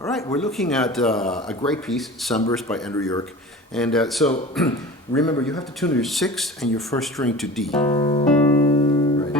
All right, we're looking at a great piece, Sunburst by Andrew York. And so remember, you have to tune your sixth and your first string to D. Right?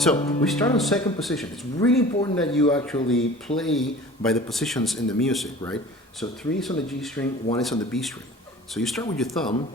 So we start on second position. It's really important that you actually play by the positions in the music, right? So 3 is on the G string, 1 is on the B string. So you start with your thumb,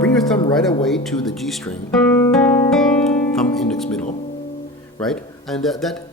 bring your thumb right away to the G string, thumb, index, middle, right? And that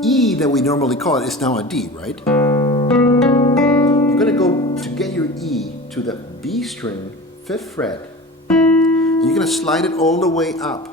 E that we normally call it is now a D, right? You're going to go to get your E to the B string, 5th fret, and you're going to slide it all the way up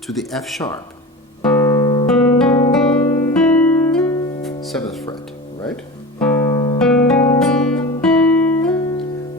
to the F sharp, 7th fret, right?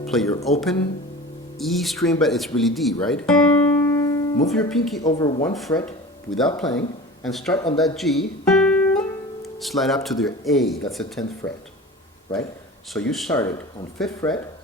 Play your open E string, but it's really D, right? Move your pinky over 1 fret without playing and start on that G, slide up to the A, that's the 10th fret, right? So you started on 5th fret,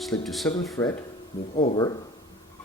slip to 7th fret, move over,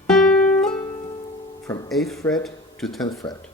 from 8th fret to 10th fret,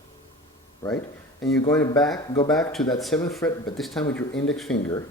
right? And you're going to go back to that 7th fret, but this time with your index finger.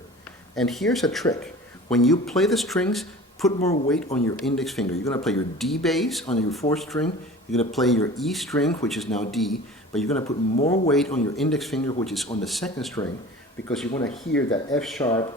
And here's a trick. When you play the strings, put more weight on your index finger. You're going to play your D bass on your 4th string. You're going to play your E string, which is now D, but you're going to put more weight on your index finger, which is on the 2nd string, because you want to hear that F sharp,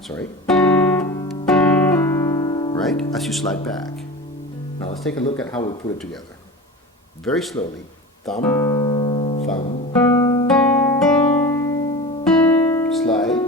sorry, right, as you slide back. Now let's take a look at how we put it together. Very slowly, thumb, thumb, slide,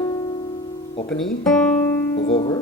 open E, move over,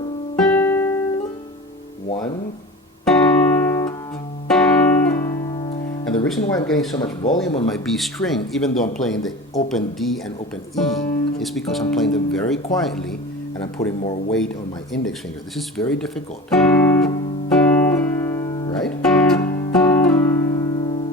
1, and the reason why I'm getting so much volume on my B string, even though I'm playing the open D and open E, is because I'm playing them very quietly and I'm putting more weight on my index finger. This is very difficult, right?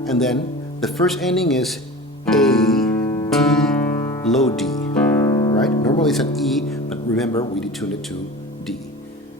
And then the first ending is A, D, low D, right? Normally it's an E, but remember we detuned it to D.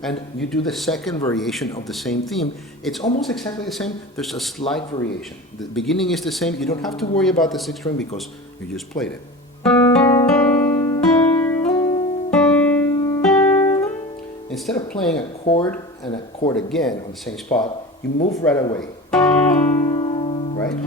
And you do the second variation of the same theme. It's almost exactly the same. There's a slight variation. The beginning is the same. You don't have to worry about the 6th string because you just played it. Instead of playing a chord and a chord again on the same spot, you move right away. Right?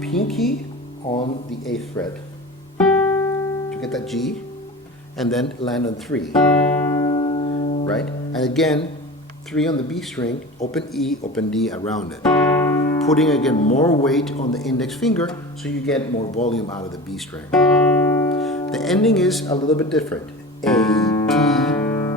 Pinky on the 8th fret to get that G, and then land on 3. Right? And again, 3 on the B string, open E, open D around it. Putting again more weight on the index finger so you get more volume out of the B string. The ending is a little bit different. A, D,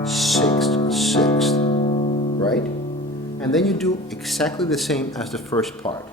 6th, 6th, right? And then you do exactly the same as the first part.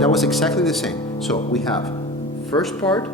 That was exactly the same. So we have first part,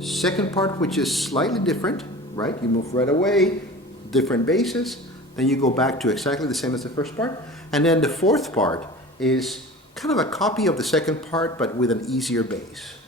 second part, which is slightly different, right? You move right away, different basses, then you go back to exactly the same as the first part. And then the 4th part is kind of a copy of the second part, but with an easier bass.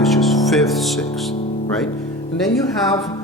It's just 5th, 6th, right? And then you have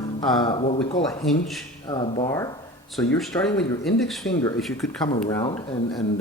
what we call a hinge bar. So you're starting with your index finger. If you could come around and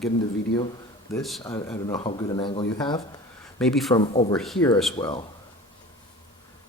get in the video this, I don't know how good an angle you have. Maybe from over here as well,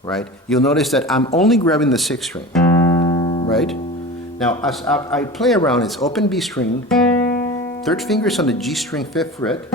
right? You'll notice that I'm only grabbing the 6th string, right? Now as I play around, it's open B string, 3rd finger is on the G string, 5th fret,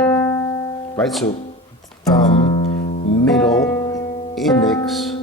right? So thumb, middle, index.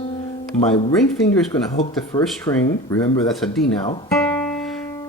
My ring finger is going to hook the 1st string. Remember, that's a D now.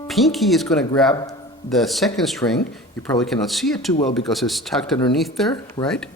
Pinky is going to grab the 2nd string. You probably cannot see it too well because it's tucked underneath there, right?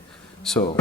So.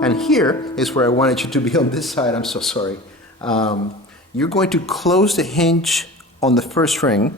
And here is where I wanted you to be on this side. I'm so sorry. You're going to close the hinge on the 1st string,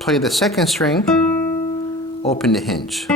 play the 2nd string, open the hinge.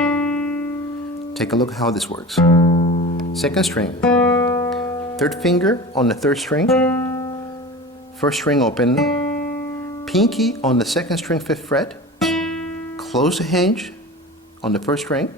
Take a look how this works. 2nd string, 3rd finger on the 3rd string, 1st string open, pinky on the 2nd string, 5th fret, close the hinge on the first string,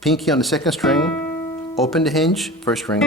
pinky on the second string, open the hinge, first string,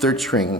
third string,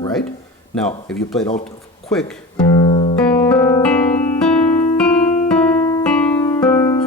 right? Now, if you play it all quick, and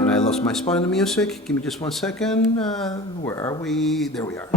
I lost my spot in the music, give me just 1 second, where are we? There we are.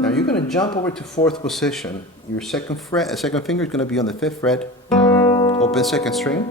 Now you're going to jump over to 4th position. Your second finger is going to be on the 5th fret, open second string.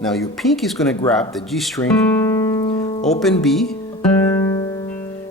Now your pinky is going to grab the G string, open B.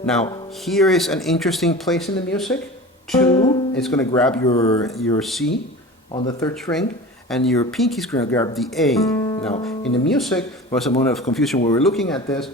Now here is an interesting place in the music. 2 is going to grab your C on the 3rd string, and your pinky is going to grab the A. Now in the music, there was a moment of confusion when we were looking at this.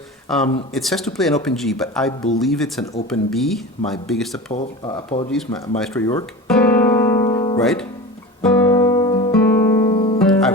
It says to play an open G, but I believe it's an open B. My biggest apologies, Maestro York. Right?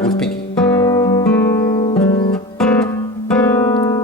With pinky.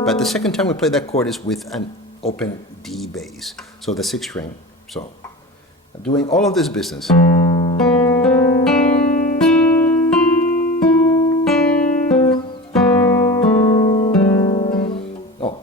But the second time we play that chord is with an open D bass, so the 6th string. So, doing all of this business. Oh,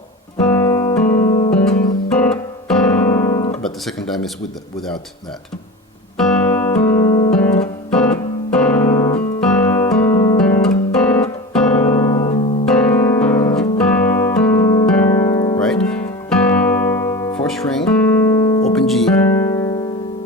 but the second time is without that.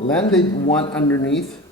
Landed 1 underneath,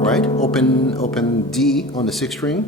right? Open D on the 6th string,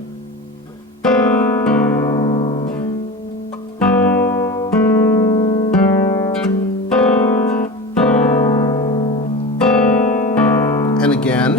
and again,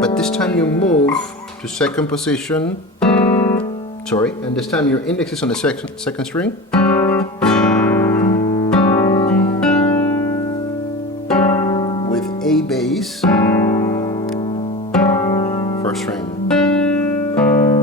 but this time you move to 2nd position. Sorry, and this time your index is on the second string. A bass, 1st string,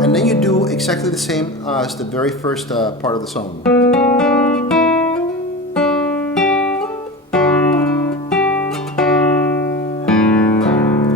and then you do exactly the same as the very first part of the song,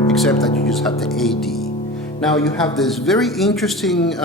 except that you just have the A D. Now you have this very interesting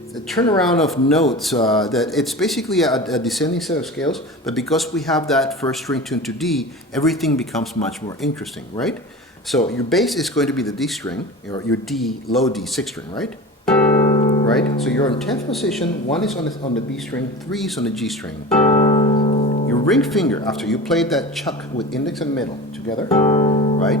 turnaround of notes that it's basically a descending set of scales, but because we have that 1st string tuned to D, everything becomes much more interesting, right? So your bass is going to be the D string, or your D, low D, 6th string, right? Right? So you're in 10th position, 1 is on the B string, 3 is on the G string. Your ring finger, after you played that chuck with index and middle together, right?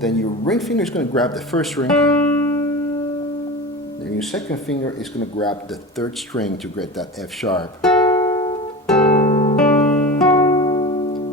Then your ring finger is going to grab the 1st string. Then your second finger is going to grab the 3rd string to get that F sharp.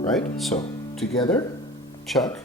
Right? So, together, chuck,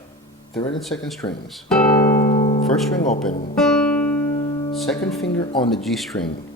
3rd and 2nd strings. 1st string open, 2nd finger on the G string.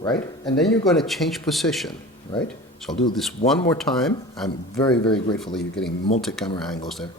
Right? And then you're going to change position. Right? So I'll do this one more time. I'm very, very grateful that you're getting multi-camera angles there.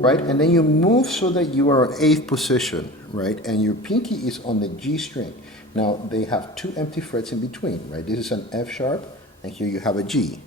Right, and then you move so that you are on 8th position, right, and your pinky is on the G string. Now they have 2 empty frets in between, right? This is an F sharp, and here you have a G.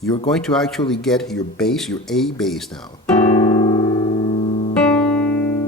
You're going to actually get your bass, your A bass now,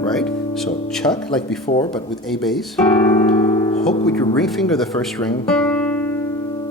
right? So chuck like before, but with A bass. Hook with your ring finger the 1st string.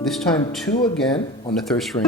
This time 2 again on the 3rd string.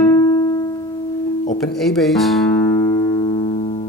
Open A bass.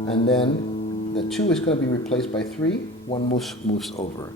And then the 2 is going to be replaced by 3. 1 moves over.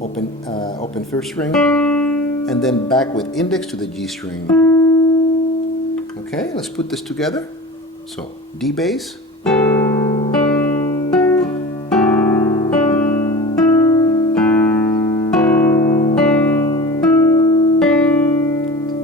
Open 1st string, and then back with index to the G string. Okay, let's put this together. So D bass,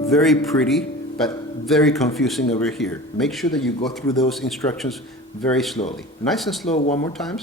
very pretty, but very confusing over here. Make sure that you go through those instructions very slowly. Nice and slow one more time.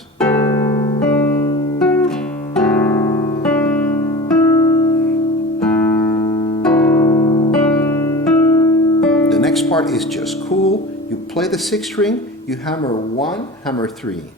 The next part is just cool. You play the 6th string, you hammer 1, hammer 3.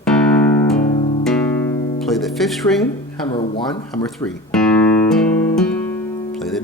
Play the 5th string, hammer 1, hammer 3.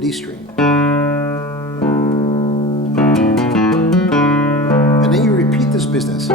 D string. And then you repeat this business.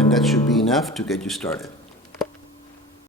And that should be enough to get you started.